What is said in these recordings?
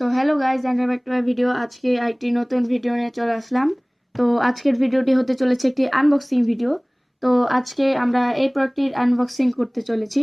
So hello guys, and back to my video. আজকে একটি নতুন ভিডিও নিয়ে চলে আসলাম। তো আজকের ভিডিওটি হতে চলেছে একটি আনবক্সিং ভিডিও। তো আজকে আমরা এই প্রোডাক্টটির আনবক্সিং করতে চলেছি।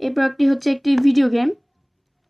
এই প্রোডাক্টটি হচ্ছে একটি ভিডিও গেম,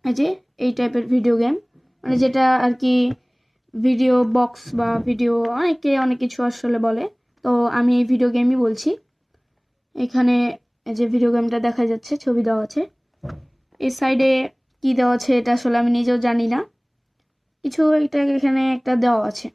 এই যে এই টাইপের ভিডিও গেম, মানে যেটা আর কি ভিডিও বক্স বা ভিডিও অনেকে অনেক কিছু আসলে বলে। তো আমি এই ভিডিও গেমই বলছি। এখানে যে ভিডিও গেমটা দেখা যাচ্ছে, ছবি দেওয়া আছে। এই সাইডে কি দেওয়া আছে এটা আসলে আমি নিজেও জানি না, কিছু একটা এখানে একটা দেওয়া আছে।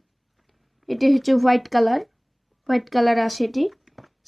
এটি হচ্ছে হোয়াইট কালার আসে এটি।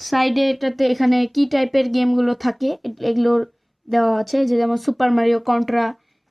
সাইডে এটাতে এখানে কি টাইপের গেমগুলো থাকে এগুলোর দেওয়া আছে, যে যেমন সুপার মারিও, কন্ট্রা,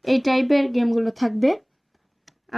এই টাইপের গেমগুলো থাকবে।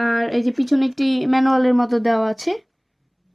আর এই যে পিছনে একটি ম্যানুয়ালের মতো দেওয়া আছে,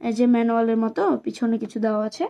এই যে ম্যানুয়ালের মতো পিছনে কিছু দেওয়া আছে।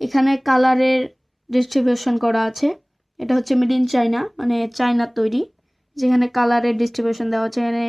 এখানে কালারের ডিস্ট্রিবিউশন করা আছে। এটা হচ্ছে মেড ইন চায়না, মানে চায়নার তৈরি। যেখানে কালারের ডিস্ট্রিবিউশন দেওয়া আছে, এখানে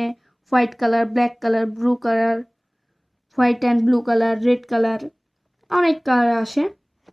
white colour, black colour, blue colour, white and blue colour, red colour, অনেক কালার আসে।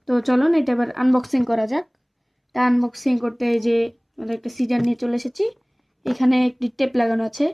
তো চলুন এটা এবার আনবক্সিং করা যাক। এটা আনবক্সিং করতে এই যে আমরা একটা সিজার নিয়ে চলে এসেছি। এখানে একটি টেপ লাগানো আছে।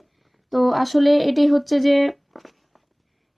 তো আসলে এটাই হচ্ছে যে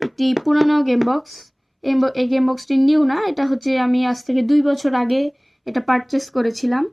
একটি পুরানো গেম বক্স। এই গেম বক্সটি নিউ না, এটা হচ্ছে আমি আজ থেকে 2 বছর আগে এটা পারচেস করেছিলাম।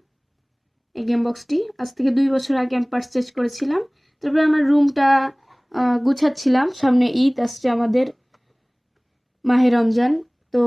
এই গেম বক্সটি আজ থেকে 2 বছর আগে আমি পারচেস করেছিলাম। তারপরে আমার রুমটা গুছাচ্ছিলাম, সামনে ঈদ আসছে আমাদের, মাহে রমজান। তো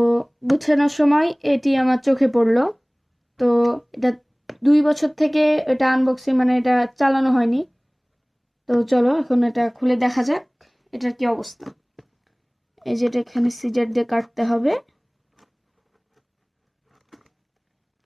গুছানোর সময় এটি আমার চোখে পড়লো। তো এটা 2 বছর থেকে এটা আনবক্সিং, মানে এটা চালানো হয়নি। তো চলো এখন এটা খুলে দেখা যাক এটার কি অবস্থা। এই যে এটা এখানে সিজার দিয়ে কাটতে হবে।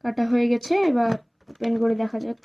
কাটা হয়ে গেছে, এবার ওপেন করে দেখা যাক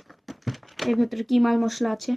এর ভেতরে কি মাল মশলা আছে।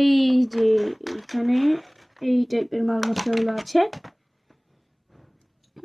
এই যে এখানে এই টাইপের মাল মশলাগুলো আছে।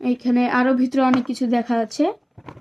এইখানে আরো ভিতরে অনেক কিছু দেখা যাচ্ছে।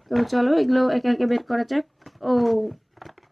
তো চলো এগুলো একে একে বের করা যাক। ও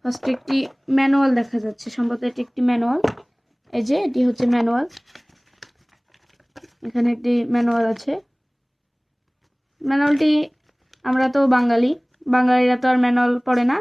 ফার্স্টে একটি ম্যানুয়াল দেখা যাচ্ছে, সম্ভবত এটি একটি ম্যানুয়াল। এই যে এটি হচ্ছে ম্যানুয়াল। এখানে একটি ম্যানুয়াল আছে। ম্যানুয়ালটি, আমরা তো বাঙালিরা তো আর ম্যানুয়াল পড়ে না,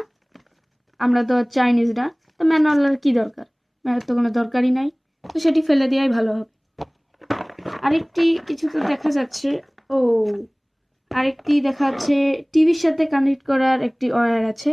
আমরা তো চাইনিজরা, তো ম্যানুয়ালের কি দরকার, ম্যানুয়াল তো কোনো দরকারই নাই। তো সেটি ফেলে দেওয়াই ভালো হবে। আরেকটি কিছু তো দেখা যাচ্ছে। ও আরেকটি দেখা যাচ্ছে টিভির সাথে কানেক্ট করার একটি ওয়্যার আছে।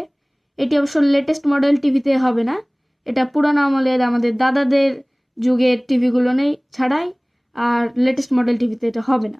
এটি অবশ্য লেটেস্ট মডেল টিভিতে হবে না, এটা পুরানো আমলের আমাদের দাদাদের যুগের টিভিগুলো নেই ছাড়াই, আর লেটেস্ট মডেল টিভিতে এটা হবে না।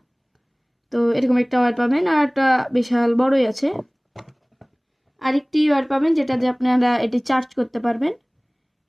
তো এরকম একটা ওয়্যার পাবেন, আর একটা বিশাল বড়ই আছে। আরেকটি ওয়্যার পাবেন যেটা দিয়ে আপনারা এটি চার্জ করতে পারবেন।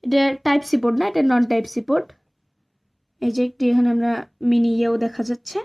এটা টাইপ সি পোর্ট না, এটা নন টাইপ সি পোর্ট। এই যে একটি এখানে আমরা মিনি ইয়েও দেখা যাচ্ছে।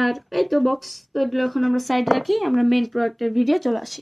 আর এই তো বক্স। তো এগুলো এখন আমরা সাইড রাখি, আমরা মেন প্রোডাক্টের ভিডিও চলে আসি।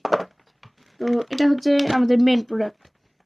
তো এটা হচ্ছে আমাদের মেন প্রোডাক্ট,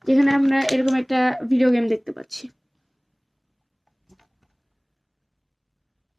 যেখানে আমরা এরকম একটা ভিডিও গেম দেখতে পাচ্ছি।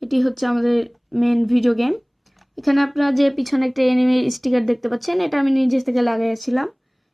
এটি হচ্ছে আমাদের মেন ভিডিও গেম। এখানে আপনারা যে পিছনে একটা এনিমির স্টিকার দেখতে পাচ্ছেন, এটা আমি নিজে থেকে লাগাইছিলাম,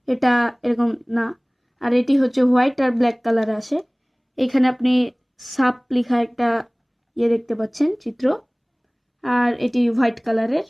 এটা এরকম না। আর এটি হচ্ছে হোয়াইট আর ব্ল্যাক কালার আসে। এখানে আপনি সাপ লেখা একটা ইয়ে দেখতে পাচ্ছেন, চিত্র। আর এটি হোয়াইট কালারের।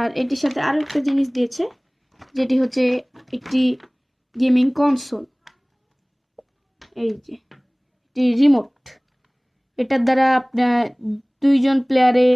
আর এটির সাথে আরো একটা জিনিস দিয়েছে, যেটি হচ্ছে একটি গেমিং কনসোল। এই যে এটি রিমোট, এটার দ্বারা আপনার 2জন প্লেয়ারে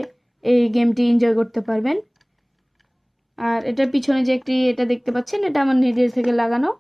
এই গেমটি এনজয় করতে পারবেন। আর এটার পিছনে যে একটি এটা দেখতে পাচ্ছেন, এটা আমার নিজের থেকে লাগানো।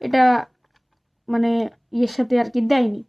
এটা মানে ইয়ের সাথে আর কি দেয়নি,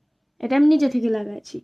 এটা আমি নিজে থেকে লাগাইছি।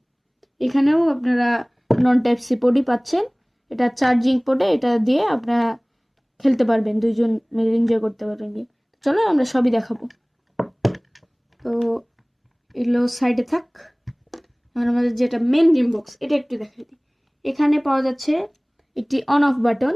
এখানেও আপনারা নন টাইপ সি পোর্টই পাচ্ছেন। এটা চার্জিং পোর্টে, এটা দিয়ে আপনারা খেলতে পারবেন, 2জন মিলে এনজয় করতে পারবেন। চলো আমরা সবই দেখাবো। তো এগুলো সাইডে থাক। আর আমাদের যেটা মেন গেম বক্স, এটা একটু দেখাই দিই। এখানে পাওয়া যাচ্ছে একটি অন অফ বাটন।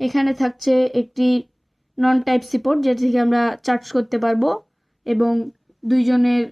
এখানে থাকছে একটি নন টাইপ সি পোর্ট, যেটা থেকে আমরা চার্জ করতে পারবো, এবং 2জনের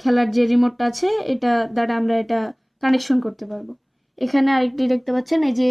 খেলার যে রিমোটটা আছে এটা দ্বারা আমরা এটা কানেকশন করতে পারবো। এখানে আরেকটি দেখতে পাচ্ছেন, এই যে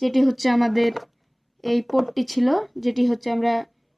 যেটি হচ্ছে আমাদের এই পোর্টটি ছিল, যেটি হচ্ছে আমরা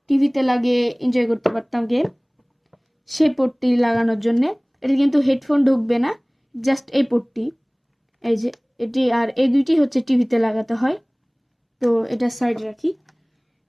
টিভিতে লাগিয়ে এনজয় করতে পারতাম গেম, সেই পোর্টটি লাগানোর জন্যে। এটা কিন্তু হেডফোন ঢুকবে না, জাস্ট এই পোর্টটি, এই যে এটি। আর এই দুইটি হচ্ছে টিভিতে লাগাতে হয়। তো এটা সাইড রাখি।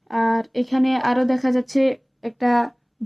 আর এখানে আরো দেখা যাচ্ছে একটা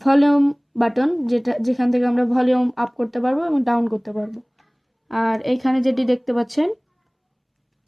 ভলিউম বাটন, যেখান থেকে আমরা ভলিউম আপ করতে পারবো এবং ডাউন করতে পারবো। আর এইখানে যেটি দেখতে পাচ্ছেন,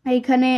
এইখানে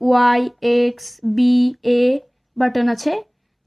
ওয়াই, এক্স, বি, এ বাটন আছে,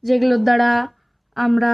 যেগুলোর দ্বারা আমরা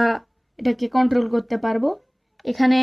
এটাকে কন্ট্রোল করতে পারবো। এখানে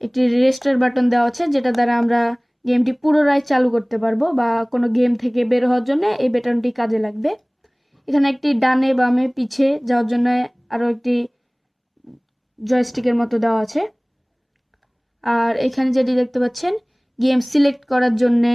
একটি রেস্টার বাটন দেওয়া আছে, যেটা দ্বারা আমরা গেমটি পুনরায় চালু করতে পারবো, বা কোনো গেম থেকে বের হওয়ার জন্য এই বাটনটি কাজে লাগবে। এখানে একটি ডানে বামে পিছে যাওয়ার জন্য আরও একটি জয়স্টিকের মতো দেওয়া আছে। আর এখানে যেটি দেখতে পাচ্ছেন, গেম সিলেক্ট করার জন্যে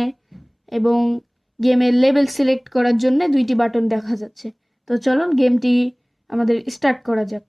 এবং গেমের লেভেল সিলেক্ট করার জন্য দুইটি বাটন দেখা যাচ্ছে। তো চলুন গেমটি আমাদের স্টার্ট করা যাক।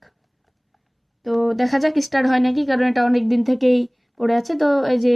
তো দেখা যাক স্টার্ট হয় নাকি, কারণ এটা অনেক দিন থেকেই পড়ে আছে। তো এই যে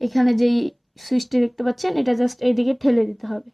এখানে যেই সুইচটি দেখতে পাচ্ছেন, এটা জাস্ট এইদিকে ঠেলে দিতে হবে।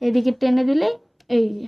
এইদিকে টেনে দিলে এই যে,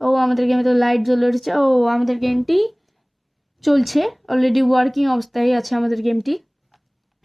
ও আমাদের গেমে তো লাইট জ্বলে উঠেছে। ও আমাদের গেমটি চলছে, অলরেডি ওয়ার্কিং অবস্থায় আছে আমাদের গেমটি।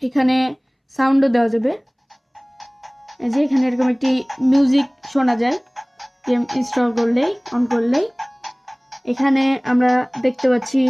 এখানে সাউন্ডও দেওয়া যাবে, এই যে এখানে এরকম একটি মিউজিক শোনা যায় গেম ইনস্টল করলেই, অন করলেই। এখানে আমরা দেখতে পাচ্ছি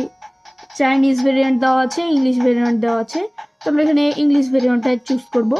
চাইনিজ ভেরিয়েন্ট দেওয়া আছে, ইংলিশ ভেরিয়েন্ট দেওয়া আছে। তো আমরা এখানে ইংলিশ ভেরিয়েন্টটাই চুজ করব।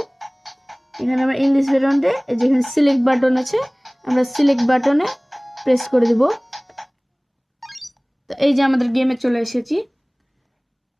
এখানে আমরা ইংলিশ ভেরিয়েন্টে যেখানে সিলেক্ট বাটন আছে, আমরা সিলেক্ট বাটনে প্রেস করে দেব। তো এই যে আমাদের গেমে চলে এসেছি।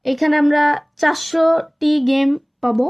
এখানে আমরা 400টি গেম পাবো।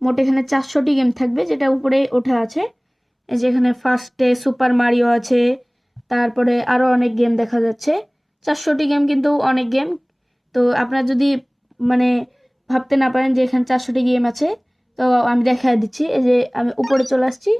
মোট এখানে 400টি গেম থাকবে, যেটা উপরে ওঠা আছে। এই যে এখানে ফার্স্টে সুপার মারিও আছে, তারপরে আরও অনেক গেম দেখা যাচ্ছে। 400টি গেম কিন্তু অনেক গেম। তো আপনারা যদি মানে ভাবতে না পারেন যে এখানে 400টি গেম আছে, তো আমি দেখাই দিচ্ছি। এই যে আমি উপরে চলে আসছি,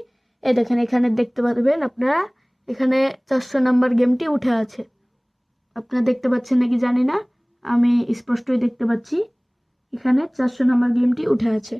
এই দেখেন এখানে দেখতে পারবেন আপনারা, এখানে 400 নাম্বার গেমটি উঠে আছে। আপনারা দেখতে পাচ্ছেন নাকি জানি না, আমি স্পষ্টই দেখতে পাচ্ছি এখানে 400 নাম্বার গেমটি উঠে আছে।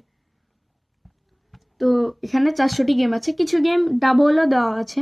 তো এখানে 400টি গেম আছে। কিছু গেম ডাবলও দেওয়া আছে,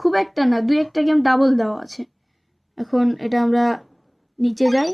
খুব একটা না, 2-1টা গেম ডাবল দেওয়া আছে। এখন এটা আমরা নিচে যাই।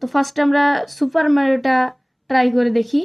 তো ফার্স্ট আমরা সুপার মারিওটা ট্রাই করে দেখি।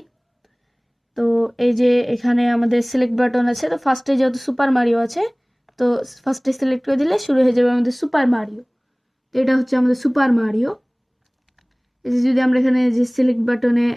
তো এই যে এখানে আমাদের সিলেক্ট বাটন আছে। তো ফার্স্টে যেহেতু সুপার মারিও আছে, তো ফার্স্টে সিলেক্ট করে দিলে শুরু হয়ে যাবে আমাদের সুপার মারিও। তো এটা হচ্ছে আমাদের সুপার মারিও। এই যে যদি আমরা এখানে যে সিলেক্ট বাটনে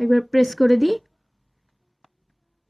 একবার প্রেস করে দিই,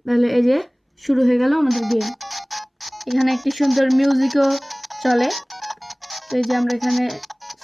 তাহলে এই যে শুরু হয়ে গেল আমাদের গেম। এখানে একটি সুন্দর মিউজিকও চলে। তো এই যে আমরা এখানে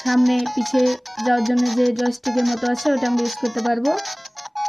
সামনে পিছিয়ে যাওয়ার জন্য যে জয়স্টিকের মতো আছে, ওটা আমরা ইউজ করতে পারবো।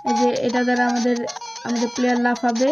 এই যে এটা দ্বারা আমাদের প্লেয়ার লাফাবে।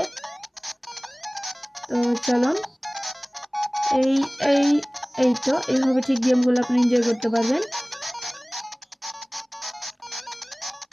তো চলুন এই এই এই তো এইভাবে ঠিক গেমগুলো আপনি এনজয় করতে পারবেন।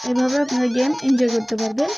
এইভাবে আপনারা গেম এনজয় করতে পারবেন।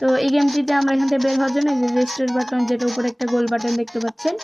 তো এই গেমটিতে আমরা এখান থেকে বের হওয়ার জন্য যে রেস্টার্ট বাটন, যেটা উপরে একটা গোল বাটন দেখতে পাচ্ছেন,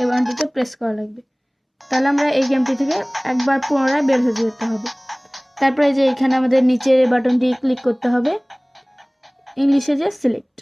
এই বাটনটিতে প্রেস করা লাগবে। তাহলে আমরা এই গেমটি থেকে একবার পুনরায় বের হয়ে যেতে হবে। তারপরে যে এখানে আমাদের নিচে বাটনটি ক্লিক করতে হবে, ইংলিশে যে সিলেক্ট।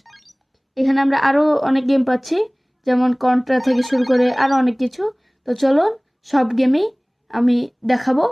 এখানে আমরা আরও অনেক গেম পাচ্ছি, যেমন কন্ট্রা থেকে শুরু করে আরও অনেক কিছু। তো চলুন সব গেমই আমি দেখাবো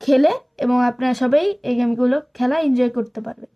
খেলে, এবং আপনারা সবাই এই গেমগুলো খেলা এনজয় করতে পারবেন।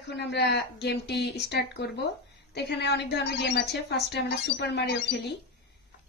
এখন আমরা গেমটি স্টার্ট করব। তো এখানে অনেক ধরনের গেম আছে। ফার্স্টে আমরা সুপার মারিও খেলি।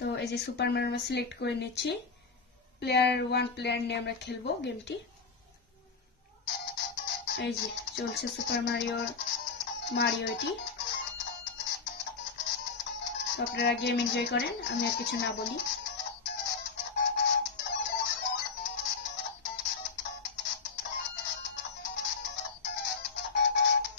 তো এই যে সুপার মারিও আমরা সিলেক্ট করে নিচ্ছি। প্লেয়ার 1 প্লেয়ার নিয়ে আমরা খেলবো গেমটি। এই যে চলছে সুপার মারিও এটি। তো আপনারা গেম এনজয় করেন, আমি আর কিছু না বলি।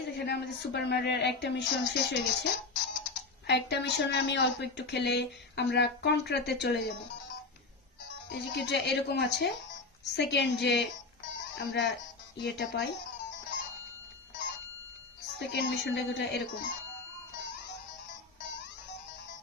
গাইজ, এখানে আমাদের সুপার মারিওর একটা মিশন শেষ হয়ে গেছে। একটা মিশনে আমি অল্প একটু খেলে আমরা কন্ট্রাতে চলে যাব। এই যে কিছুটা এরকম আছে, সেকেন্ড যে আমরা ইয়েটা পাই, সেকেন্ড মিশনটা কিছুটা এরকম।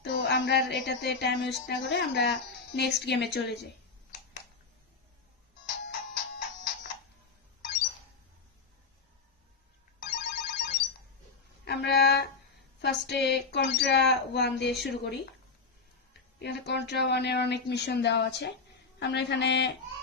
তো আমরা এটাতে টাইম ওয়েস্ট না করে আমরা নেক্সট গেমে চলে যাই। আমরা ফার্স্টে কন্ট্রা 1 দিয়ে শুরু করি। এখানে কন্ট্রা 1 এর অনেক মিশন দেওয়া আছে। আমরা এখানে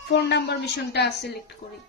4 নাম্বার মিশনটা সিলেক্ট করি।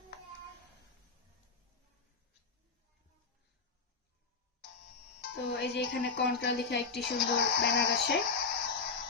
তো এই যে এখানে কন্ট্রা লেখা একটি সুন্দর ব্যানার আসে,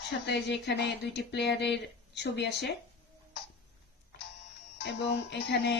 সাথে যে এখানে দুইটি প্লেয়ারের ছবি আসে এবং এখানে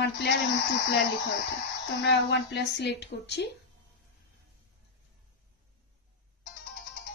1 প্লেয়ার এবং 2 প্লেয়ার লেখা ওঠে। তো আমরা 1 প্লেয়ার সিলেক্ট করছি।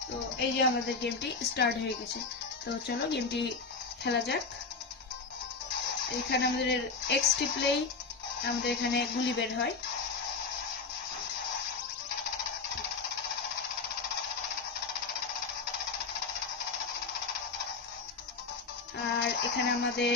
তো এই যে আমাদের গেমটি স্টার্ট হয়ে গেছে। তো চলো গেমটি খেলা যাক। এখানে আমাদের এক্স টিপলেই আমাদের এখানে গুলি বের হয়। আর এখানে আমাদের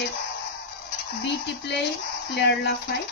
বি টিপলেই প্লেয়ার লাফায়।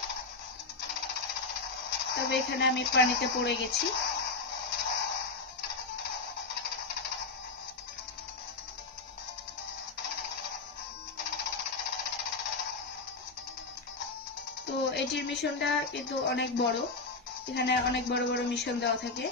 তবে এখানে আমি পানিতে পড়ে গেছি। তো এটির মিশনটা কিন্তু অনেক বড়, এখানে অনেক বড় বড় মিশন দেওয়া থাকে।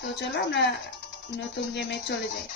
তো চলো আমরা নতুন গেমে চলে যাই।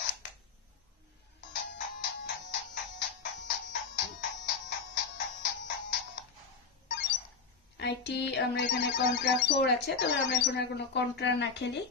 আইটি আমরা এখানে কন্ট্রা 4 আছে, তবে আমরা এখন আর কোনো কন্ট্রা না খেলি,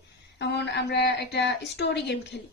এখন আমরা একটা স্টোরি গেম খেলি।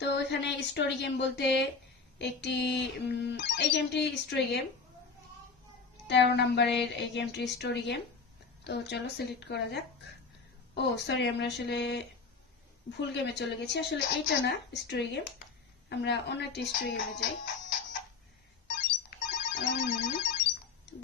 তো এখানে স্টোরি গেম বলতে একটি এই গেমটি স্টোরি গেম, 13 নম্বরের এই গেমটি স্টোরি গেম। তো চলো সিলেক্ট করা যাক। ও সরি, আমরা আসলে ভুল গেমে চলে গেছি। আসলে এইটা না স্টোরি গেম, আমরা অন্য একটা স্টোরি গেমে যাই।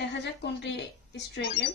দেখা যাক কোনটি স্টোরি গেম।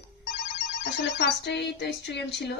আসলে ফার্স্টেই তো স্টোরি গেম ছিল,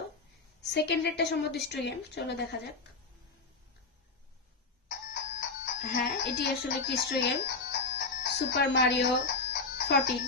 সেকেন্ডেরটা সম্ভবত স্টোরি গেম। চলো দেখা যাক। হ্যাঁ, এটি আসলে কি স্টোরি গেম, সুপার মারিও 14।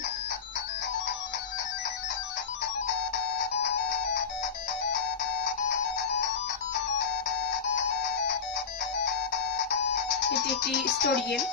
এটি একটি স্টোরি গেম,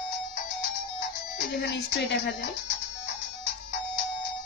যেখানে স্টোরি দেখা যায়,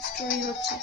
স্টোরি হচ্ছে।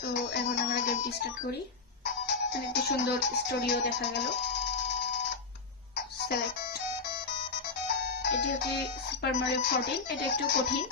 তো এখন আমরা গেমটি স্টার্ট করি। এখানে একটি সুন্দর স্টোরিও দেখা গেল। সিলেক্ট, এটি হচ্ছে সুপার মারিও 14। এটা একটু কঠিন।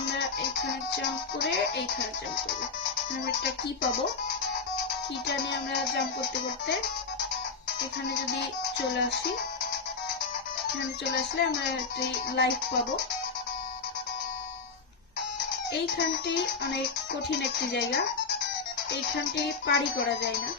আমরা এখানে জাম্প করে এইখানে জাম্প করবো। আমরা একটা কি পাবো, কিটা নিয়ে আমরা জাম্প করতে করতে এখানে যদি চলে আসি, এখানে চলে আসলে আমরা একটি লাইফ পাবো। এইখানটি অনেক কঠিন একটি জায়গা, এইখানটি পারি করা যায় না।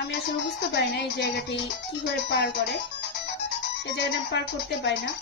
আমি আসলে বুঝতে পারি না এই জায়গাটি কিভাবে পার করে, এই জায়গাটা পার করতে পারি না।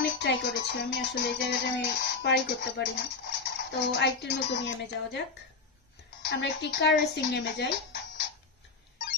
অনেক ট্রাই করেছি আমি, আসলে এই জায়গাটা আমি পারি করতে পারি না। তো আরেকটি নতুন গেমে যাওয়া যাক। আমরা একটি কার রেসিং গেমে যাই।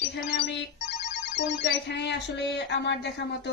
এখানে আমি এখানে আসলে আমার দেখা মতো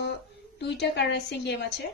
2টা কার রেসিং গেম আছে,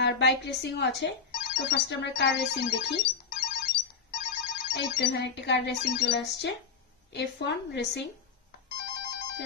আর বাইক রেসিংও আছে। তো ফার্স্ট আমরা কার রেসিং দেখি। এই তো এখানে একটা কার রেসিং চলে আসছে, F1 রেসিং।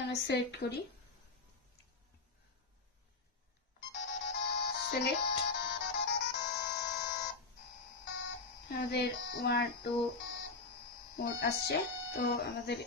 আমরা সিলেক্ট করি, সিলেক্ট। আমাদের 1 2 মোড আসছে। তো আমাদের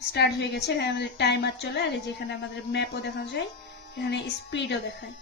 স্টার্ট হয়ে গেছে। এখানে আমাদের টাইমার চলে, আর যেখানে আমাদের ম্যাপও দেখা যায়, এখানে স্পিডও দেখায়।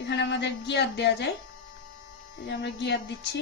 এখানে আমাদের গিয়ার দেওয়া যায়, এই যে আমরা গিয়ার দিচ্ছি।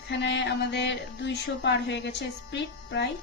এখানে আমাদের 200 পার হয়ে গেছে স্পিড প্রায়।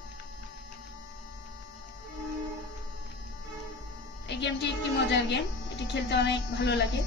এই গেমটি একটি মজার গেম, এটি খেলতে অনেক ভালো লাগে।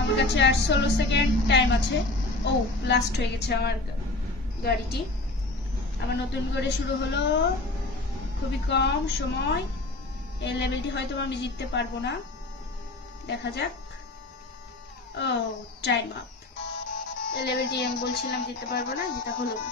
আমার কাছে আর 16 সেকেন্ড টাইম আছে। ও লাস্ট হয়ে গেছে আমার গাড়িটি। আমার নতুন করে শুরু হলো, খুবই কম সময়। এই লেভেলটি হয়তো আমি জিততে পারবো না, দেখা যাক। ও টাইম আপ। এই লেভেলটি আমি বলছিলাম জিততে পারবো না, যেটা হলো না।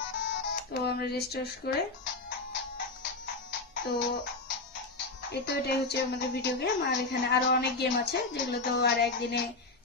তো আমরা রেস্টার্ট করে, তো এটাই হচ্ছে আমাদের ভিডিও গেম। আর এখানে আরো অনেক গেম আছে যেগুলো তো আর একদিনে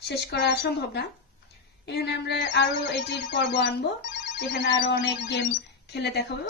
শেষ করা সম্ভব না। এখানে আমরা আরো এটির পর্ব আনবো, যেখানে আরো অনেক গেম খেলে দেখাবো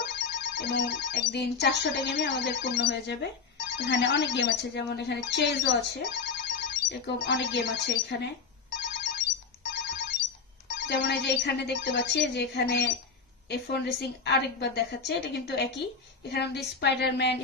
এবং একদিন 400টা গেমে আমাদের পূর্ণ হয়ে যাবে। এখানে অনেক গেম আছে, যেমন এখানে চেজও আছে, এরকম অনেক গেম আছে এখানে। যেমন এই যে এখানে দেখতে পাচ্ছি যে এখানে F1 রেসিং আরেকবার দেখাচ্ছে, এটা কিন্তু একই। এখানে আমাদের স্পাইডারম্যান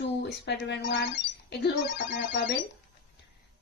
2, স্পাইডারম্যান 1 এগুলো আপনারা পাবেন।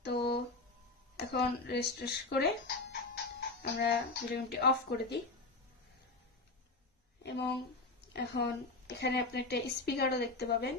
তো এখন রেজিস্ট্রেশন করে আমরা ভিডিওটি অফ করে দিই। এবং এখন এখানে আপনি একটা স্পিকারও দেখতে পাবেন।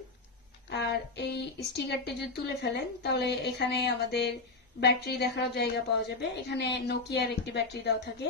আর এই স্টিকারটি যদি তুলে ফেলেন তাহলে এখানে আমাদের ব্যাটারি দেখার জায়গা পাওয়া যাবে। এখানে নোকিয়ার একটি ব্যাটারি দেওয়া থাকে,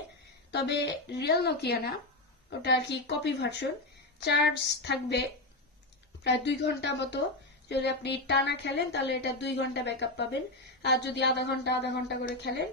তবে রিয়েল নোকিয়া না, ওটা আর কি কপি ভার্সন। চার্জ থাকবে প্রায় 2 ঘন্টা মতো। যদি আপনি টানা খেলেন তাহলে এটা 2 ঘন্টা ব্যাকআপ পাবেন। আর যদি আধা ঘন্টা করে খেলেন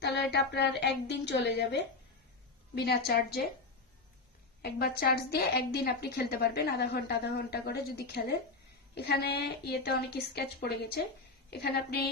তাহলে এটা আপনার একদিন চলে যাবে বিনা চার্জে। একবার চার্জ দিয়ে একদিন আপনি খেলতে পারবেন, আধা ঘন্টা করে যদি খেলেন। এখানে ইয়েতে অনেক স্কেচ পড়ে গেছে। এখানে আপনি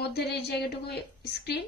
মধ্যের এই জায়গাটুকু স্ক্রিন,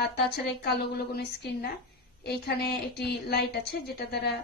আর তাছাড়া এই কালোগুলো কোনো স্ক্রিন না। এইখানে একটি লাইট আছে যেটা দ্বারা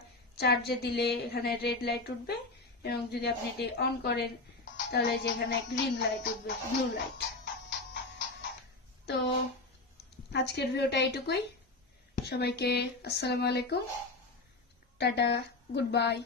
চার্জে দিলে এখানে রেড লাইট উঠবে, এবং যদি আপনি এটি অন করেন তাহলে যে এখানে গ্রিন লাইট উঠবে, ব্লু লাইট। তো আজকের ভিডিওটা এইটুকুই। সবাইকে আসসালামু আলাইকুম, টাটা, গুড বাই।